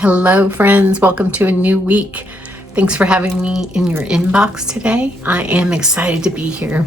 Hello friends, welcome to a new week. Thanks for having me in your inbox today. I am excited to be here.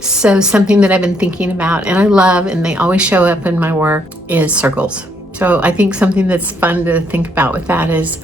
So something that I've been thinking about and I love, and they always show up in my work, is circles. So I think something that's fun to think about with that is,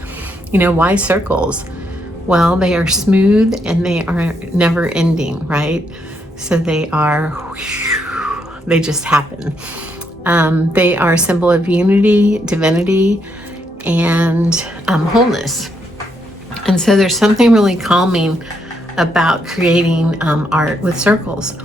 why circles? Well, they are smooth and they are never ending, right? So they just happen. They are a symbol of unity, divinity, and wholeness. And so there's something really calming about creating art with circles.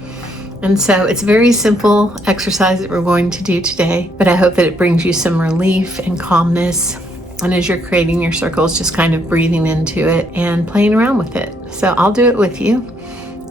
And so it's a very simple exercise that we're going to do today, but I hope that it brings you some relief and calmness. And as you're creating your circles, just kind of breathing into it and playing around with it. So I'll do it with you.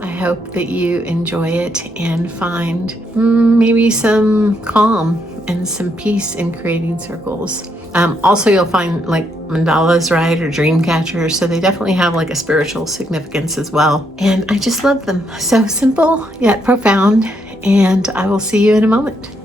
I hope that you enjoy it and find maybe some calm and some peace in creating circles. Also, you'll find like mandalas, right, or dream catchers. So they definitely have like a spiritual significance as well. And I just love them. So simple yet profound. And I will see you in a moment.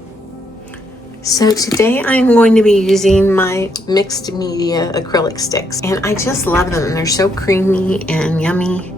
So today I'm going to be using my mixed media acrylic sticks. And I just love them. They're so creamy and yummy.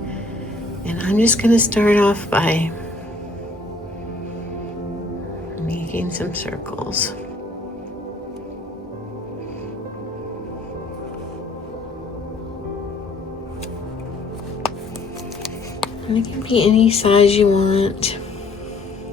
And I'm just going to start off by making some circles. And it can be any size you want.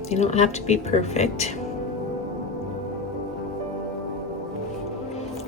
They don't have to be perfect.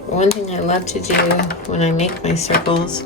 One thing I love to do when I make my circles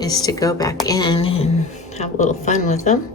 is to go back in and have a little fun with them.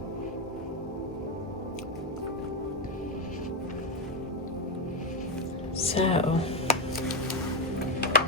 So,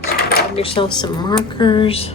grab yourself some markers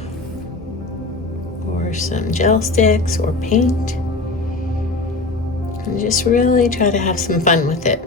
or some gel sticks or paint and just really try to have some fun with it.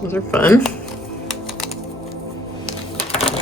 Those are fun.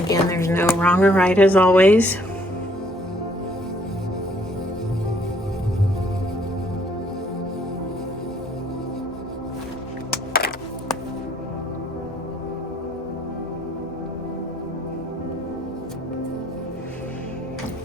Again, there's no wrong or right as always.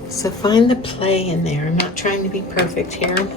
So find the play in there. I'm not trying to be perfect here.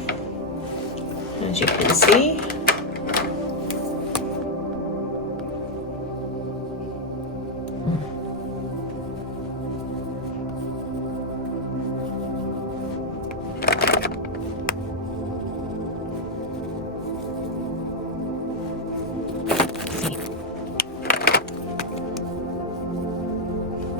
As you can see,